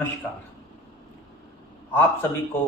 नमस्कार। आप सभी को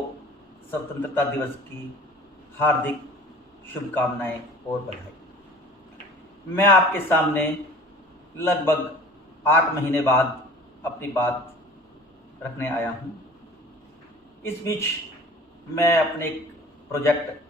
स्वतंत्रता दिवस की हार्दिक शुभकामनाएं और बधाई। मैं आपके सामने लगभग 8 महीने बाद अपनी बात रखने आया हूं। इस बीच मैं अपने एक प्रोजेक्ट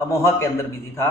अमोहा के अंदर बिजी था।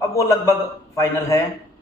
अब वो लगभग फाइनल है।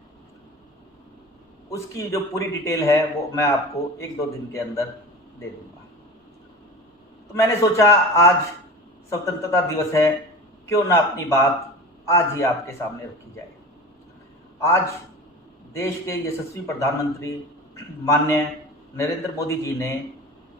उसकी जो पूरी डिटेल है वो मैं आपको 1-2 दिन के अंदर दे दूंगा। तो मैंने सोचा आज स्वतंत्रता दिवस है, क्यों ना अपनी बात आज ही आपके सामने रखी जाए। आज देश के यशस्वी प्रधानमंत्री माननीय नरेंद्र मोदी जी ने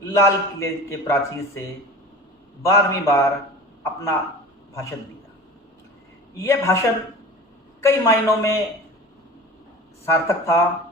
लाल किले के प्राचीर से 12वीं बार अपना भाषण दिया। यह भाषण कई मायनों में सार्थक था,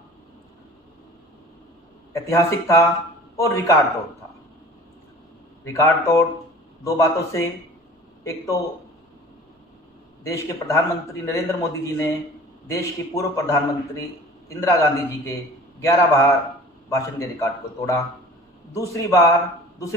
ऐतिहासिक था और रिकॉर्ड तोड़ था। रिकॉर्ड तोड़ दो बातों से, एक तो देश के प्रधानमंत्री नरेंद्र मोदी जी ने देश की पूर्व प्रधानमंत्री इंदिरा गांधी जी के 11 बार भाषण के रिकॉर्ड को तोड़ा। दूसरी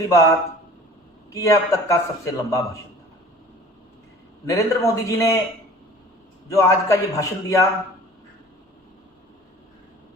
बात कि यह अब तक का सबसे लंबा भाषण था। नरेंद्र मोदी जी ने जो आज का ये भाषण दिया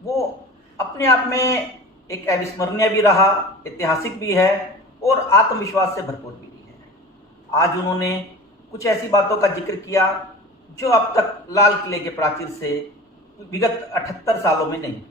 वो अपने आप में एक अविस्मरणीय भी रहा, ऐतिहासिक भी है और आत्मविश्वास से भरपूर भी है। आज उन्होंने कुछ ऐसी बातों का जिक्र किया जो अब तक लाल किले के प्राचीर से विगत 78 सालों में नहीं।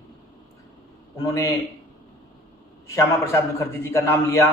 उन्होंने श्यामा प्रसाद मुखर्जी जी का नाम लिया,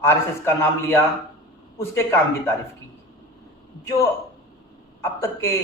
आरएसएस का नाम लिया, उसके काम की तारीफ की जो अब तक के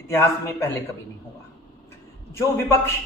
इतिहास में पहले कभी नहीं हुआ। जो विपक्ष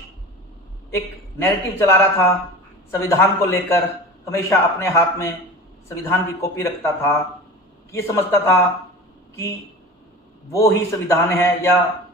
एक नैरेटिव चला रहा था संविधान को लेकर, हमेशा अपने हाथ में संविधान की कॉपी रखता था, ये समझता था कि वो ही संविधान है या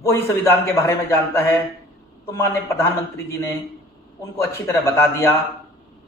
वो ही संविधान के बारे में जानता है। तो माननीय प्रधानमंत्री जी ने उनको अच्छी तरह बता दिया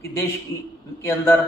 कि देश के अंदर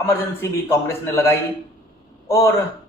इमरजेंसी भी कांग्रेस ने लगाई और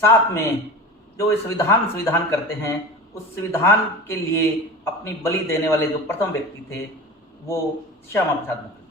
साथ में जो ये संविधान करते हैं उस संविधान के लिए अपनी बलि देने वाले जो प्रथम व्यक्ति थे वो श्यामा प्रसाद मुखर्जी थे।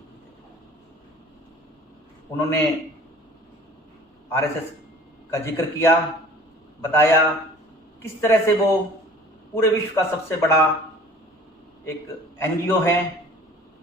उन्होंने आरएसएस का जिक्र किया, बताया किस तरह से वो पूरे विश्व का सबसे बड़ा एक एनजीओ है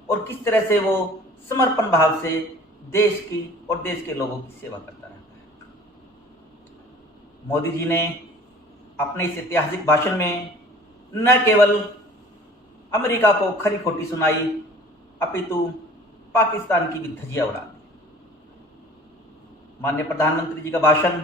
और किस तरह से वो समर्पण भाव से देश की और देश के लोगों की सेवा करता रहता है। मोदी जी ने अपने इस ऐतिहासिक भाषण में न केवल अमेरिका को खरी खोटी सुनाई अपितु पाकिस्तान की भी धज्जियां उड़ा दी। माननीय प्रधानमंत्री जी का भाषण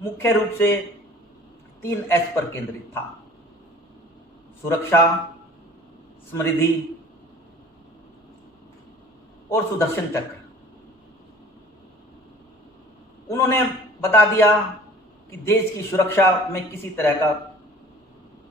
मुख्य रूप से 3 एस पर केंद्रित था: सुरक्षा, समृद्धि और सुदर्शन चक्र। उन्होंने बता दिया कि देश की सुरक्षा में किसी तरह का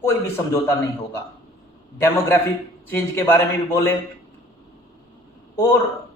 कोई भी समझौता नहीं होगा। डेमोग्राफिक चेंज के बारे में भी बोले और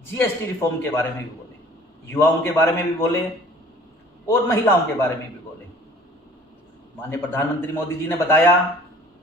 जीएसटी रिफॉर्म के बारे में भी बोले, युवाओं के बारे में भी बोले और महिलाओं के बारे में भी बोले। माननीय प्रधानमंत्री मोदी जी ने बताया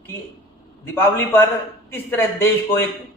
कि दीपावली पर किस तरह देश को एक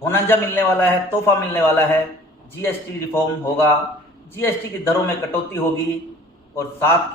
बोनंजा मिलने वाला है, तोहफा मिलने वाला है। जीएसटी रिफॉर्म होगा, जीएसटी की दरों में कटौती होगी और साथ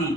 ही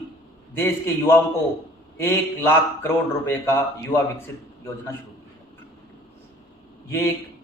देश के युवाओं को 1 लाख करोड़ रुपए का युवा विकसित योजना शुरू की है। ये एक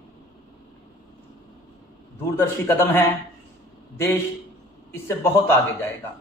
दूरदर्शी कदम है। देश इससे बहुत आगे जाएगा।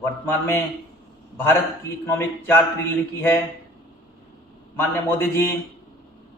वर्तमान में भारत की इकोनॉमिक 4 ट्रिलियन की है। माननीय मोदी जी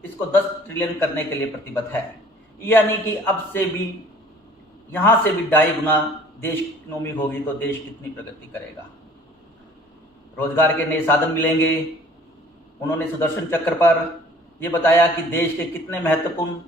इसको 10 ट्रिलियन करने के लिए प्रतिबद्ध है, यानी कि अब से भी यहाँ से भी 2.5 गुना देश की इकोनॉमी होगी तो देश कितनी प्रगति करेगा। रोजगार के नए साधन मिलेंगे। उन्होंने सुदर्शन चक्र पर यह बताया कि देश के कितने महत्वपूर्ण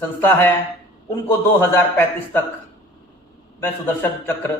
संस्था है, उनको 2035 तक मैं सुदर्शन चक्र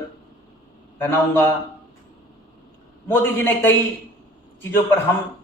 पहनाऊंगा। मोदी जी ने कई चीज़ों पर हम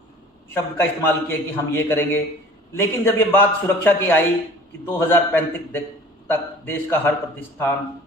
शब्द का इस्तेमाल किया कि हम ये करेंगे, लेकिन जब ये बात सुरक्षा की आई कि 2035 तक देश का हर प्रतिष्ठान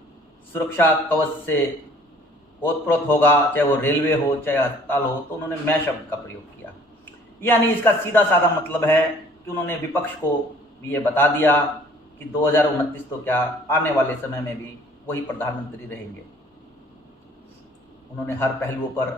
सुरक्षा कवच से ओतप्रोत होगा, चाहे वो रेलवे हो चाहे अस्पताल हो, तो उन्होंने मैं शब्द का प्रयोग किया। यानी इसका सीधा साधा मतलब है कि उन्होंने विपक्ष को भी ये बता दिया कि 2029 तो क्या, आने वाले समय में भी वही प्रधानमंत्री रहेंगे। उन्होंने हर पहलुओं पर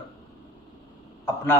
अपना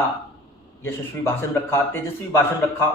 यशस्वी भाषण रखा, तेजस्वी भाषण रखा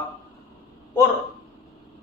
और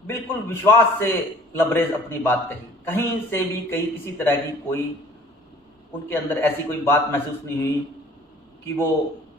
बिल्कुल विश्वास से लबरेज अपनी बात कही। कहीं से भी किसी तरह की कोई उनके अंदर ऐसी कोई बात महसूस नहीं हुई कि वो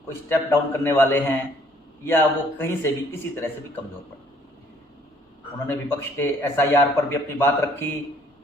कोई स्टेप डाउन करने वाले हैं या वो कहीं से भी किसी तरह से भी कमज़ोर पड़े। उन्होंने विपक्ष के SIR पर भी अपनी बात रखी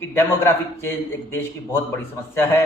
कि डेमोग्राफिक चेंज एक देश की बहुत बड़ी समस्या है,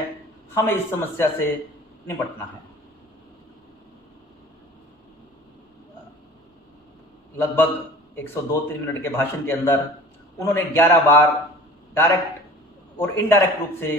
हमें इस समस्या से निपटना है। लगभग 102-3 मिनट के भाषण के अंदर उन्होंने 11 बार डायरेक्ट और इनडायरेक्ट रूप से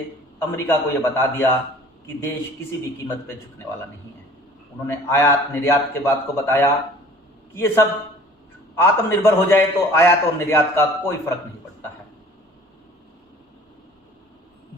अमेरिका को यह बता दिया कि देश किसी भी कीमत पर झुकने वाला नहीं है। उन्होंने आयात निर्यात के बात को बताया कि ये सब आत्मनिर्भर हो जाए तो आयात और निर्यात का कोई फर्क नहीं पड़ता है।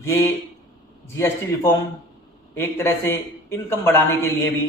ये GST रिफॉर्म एक तरह से इनकम बढ़ाने के लिए भी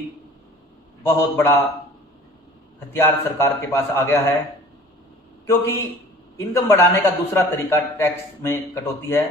बहुत बड़ा हथियार सरकार के पास आ गया है, क्योंकि इनकम बढ़ाने का दूसरा तरीका टैक्स में कटौती है।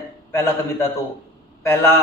पहला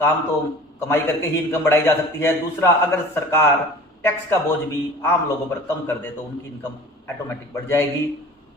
काम तो कमाई करके ही इनकम बढ़ाई जा सकती है। दूसरा, अगर सरकार टैक्स का बोझ भी आम लोगों पर कम कर दे तो उनकी इनकम ऑटोमेटिक बढ़ जाएगी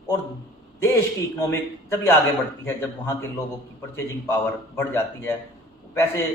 और देश की इकोनॉमिक तभी आगे बढ़ती है जब वहाँ के लोगों की परचेजिंग पावर बढ़ जाती है, पैसे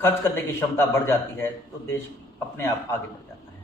खर्च करने की क्षमता बढ़ जाती है, तो देश अपने आप आगे बढ़ जाता है।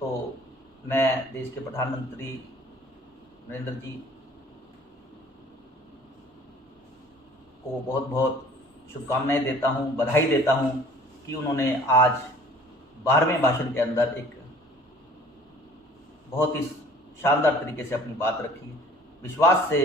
तो मैं देश के प्रधानमंत्री नरेंद्र जी को बहुत बहुत शुभकामनाएं देता हूं, बधाई देता हूं कि उन्होंने आज 12वें भाषण के अंदर एक बहुत ही शानदार तरीके से अपनी बात रखी, विश्वास से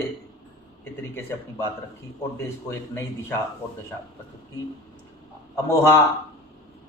के तरीके से अपनी बात रखी और देश को एक नई दिशा और दशा प्रस्तुत की। अमोहा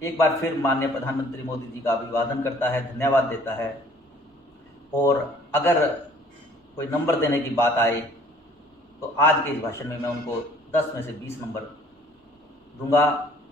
एक बार फिर माननीय प्रधानमंत्री मोदी जी का अभिवादन करता है, धन्यवाद देता है। और अगर कोई नंबर देने की बात आए तो आज के इस भाषण में मैं उनको 10 में से 20 नंबर दूंगा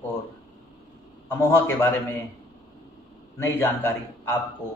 और अमोहा के बारे में नई जानकारी आपको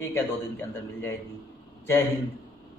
1 या 2 दिन के अंदर मिल जाएगी। जय हिंद,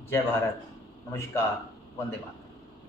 जय भारत, नमस्कार, वंदे मातरम।